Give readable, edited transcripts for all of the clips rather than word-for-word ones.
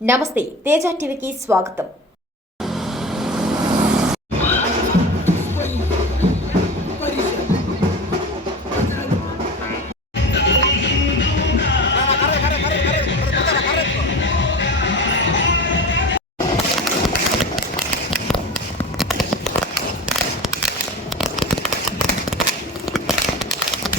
నమస్తే, తేజ టీవీకి స్వాగతం.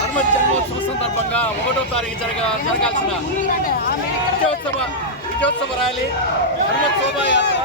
హనుమత్ జన్మోత్సవం సందర్భంగా 1వ తారీఖు జరగాల్సిన విజయోత్సవ ర్యాలీ హనుమత్ శోభాయాత్ర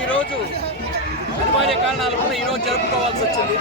ఈరోజు అనివార్య కారణాల వల్ల ఈరోజు జరుపుకోవాల్సి వచ్చింది.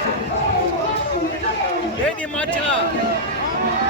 ఏది మార్చిన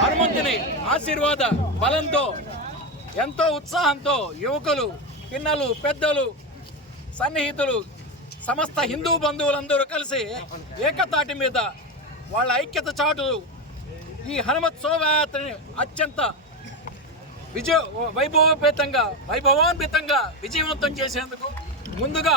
హనుమంతుని ఆశీర్వాద బలంతో ఎంతో ఉత్సాహంతో యువకులు, పిన్నలు, పెద్దలు, సన్నిహితులు, సమస్త హిందూ బంధువులందరూ కలిసి ఏకతాటి మీద వాళ్ళ ఐక్యత చాటు ఈ హనుమత్ శోభాయాత్రని అత్యంత వైభవాన్వితంగా విజయవంతం చేసేందుకు ముందుగా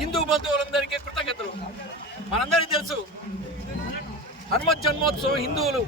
హిందూ బంధువులందరికీ కృతజ్ఞతలు. మనందరికీ తెలుసు హనుమత్ జన్మోత్సవం హిందువులు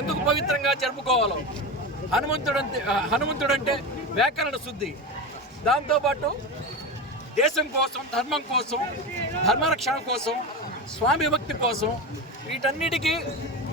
ఎందుకు పవిత్రంగా జరుపుకోవాలో. హనుమంతుడంటే వ్యాకరణ శుద్ధి, దాంతోపాటు దేశం కోసం, ధర్మం కోసం, ధర్మరక్షణ కోసం, స్వామి భక్తి కోసం, వీటన్నిటికీ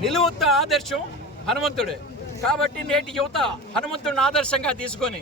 నిలువెత్త ఆదర్శం హనుమంతుడే. కాబట్టి నేటి యువత హనుమంతుడిని ఆదర్శంగా తీసుకొని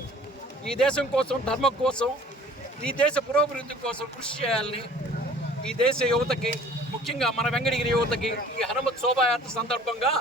ఈ దేశం కోసం, ధర్మం కోసం, ఈ దేశ పురోభివృద్ధి కోసం కృషి చేయాలని ఈ దేశ యువతకి, ముఖ్యంగా మన వెంకటగిరి యువతకి ఈ హనుమత్ శోభాయాత్ర సందర్భంగా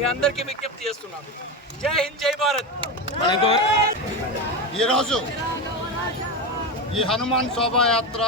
మీ అందరికీ విజ్ఞప్తి చేస్తున్నాను. జై హింద్, జై భారత్. ఈరోజు ఈ హనుమాన్ శోభాయాత్ర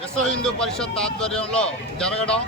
విశ్వ హిందూ పరిషత్ ఆధ్వర్యంలో జరగడం,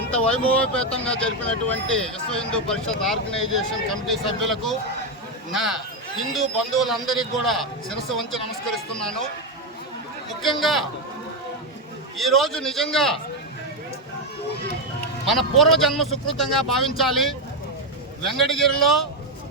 ఇంత వైభవోపేతంగా జరిపినటువంటి విశ్వ హిందూ పరిషత్ ఆర్గనైజేషన్ కమిటీ సభ్యులకు, నా హిందూ బంధువులందరికీ కూడా శిరస్సు వంచి నమస్కరిస్తున్నాను. ముఖ్యంగా ఈరోజు నిజంగా మన పూర్వజన్మ సుకృతంగా భావించాలి. వెంకటగిరిలో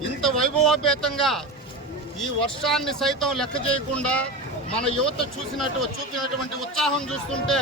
ఇంత వైభవోపేతంగా ఈ వర్షాన్ని సైతం లెక్క చేయకుండా మన యువత చూపినటువంటి ఉత్సాహం చూస్తుంటే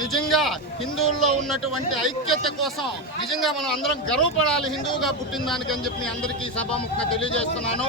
నిజంగా హిందువుల్లో ఉన్నటువంటి ఐక్యత కోసం నిజంగా మనం అందరం గర్వపడాలి హిందువుగా పుట్టిన దానికి అని చెప్పి అందరికీ సభాముఖంగా తెలియజేస్తున్నాను.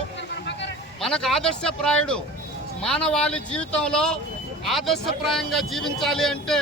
మనకు ఆదర్శప్రాయుడు, మానవాళి జీవితంలో ఆదర్శప్రాయంగా జీవించాలి అంటే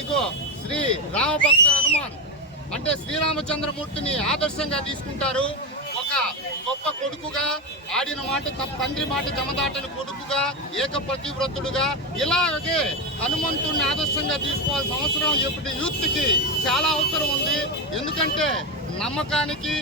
ఇగో శ్రీ రామభక్త హనుమాన్ అంటే శ్రీరామచంద్రమూర్తిని ఆదర్శంగా తీసుకుంటారు. ఒక గొప్ప కొడుకుగా, ఆడిన మాట తండ్రి మాట జమదాటని కొడుకుగా, ఏకప్రతివ్రతుడుగా, ఇలాగే హనుమంతుడిని ఆదర్శంగా తీసుకోవాల్సిన అవసరం ఇప్పుడు యూత్కి చాలా అవసరం ఉంది. ఎందుకంటే నమ్మకానికి,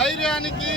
ధైర్యానికి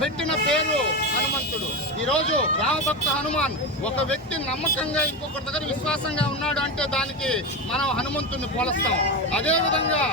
పెట్టిన పేరు హనుమంతుడు. ఈరోజు రామభక్త హనుమాన్ ఒక వ్యక్తి నమ్మకంగా ఇంకొకరి దగ్గర విశ్వాసంగా ఉన్నాడు అంటే దానికి మనం హనుమంతుడిని పోలుస్తాం. అదేవిధంగా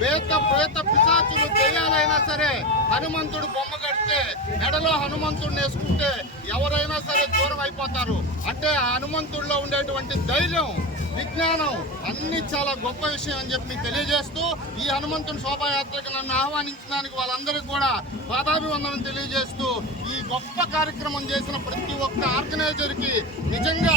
ప్రేత పిశాచులు దెయ్యాలైనా సరే హనుమంతుడు బొమ్మ కడితే, మెడలో హనుమంతుడిని వేసుకుంటే ఎవరైనా సరే దూరం అయిపోతారు. అంటే ఆ హనుమంతుడిలో ఉండేటువంటి ధైర్యం, విజ్ఞానం అన్ని చాలా గొప్ప విషయం అని చెప్పి తెలియజేస్తూ, ఈ హనుమంతుని శోభాయాత్రకు నన్ను ఆహ్వానించడానికి వాళ్ళందరికీ కూడా పాదాభివందనం తెలియజేస్తూ, ఈ గొప్ప కార్యక్రమం చేసిన ప్రతి ఒక్క ఆర్గనైజర్కి నిజంగా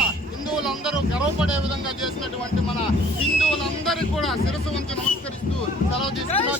హిందువులందరూ గర్వపడే విధంగా చేసినటువంటి మన హిందువులందరికీ కూడా శిరస్సు వంచి నమస్కరిస్తూ సెలవు తీసుకున్నాం.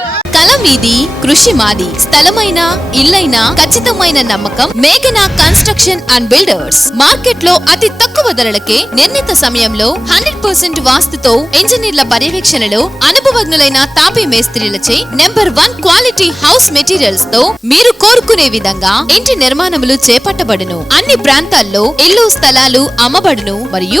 కళ మీది, కృషి మాది. స్థలమైన, ఇల్లైనా ఖచ్చితమైన నమ్మకం మేఘనా కన్స్ట్రక్షన్ అండ్ బిల్డర్స్. మార్కెట్ లో అతి తక్కువ ధరలకే నిర్ణీత సమయంలో 100% వాస్తుతో, ఇంజనీర్ల పర్యవేక్షణలో అనుభవజ్ఞులైన తాపీ మేస్త్రీలచే నంబర్ 1 క్వాలిటీ హౌస్ మెటీరియల్స్ తో మీరు కోరుకునే విధంగా ఇంటి నిర్మాణములు చేపట్టబడును. అన్ని ప్రాంతాల్లో ఇల్లు స్థలాలు అమ్మబడును మరియు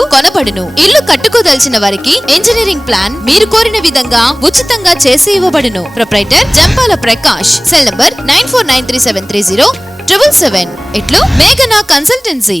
కొనబడును. ఇల్లు కట్టుకోదలిచిన వారికి ఇంజనీరింగ్ ప్లాన్ మీరు కోరిన విధంగా ఉచితంగా చేసి ఇవ్వబడును. Proprietor Jampala Prakash. Cell number 9493730777. ఇట్లు మేఘనా కన్సల్టెన్సీ.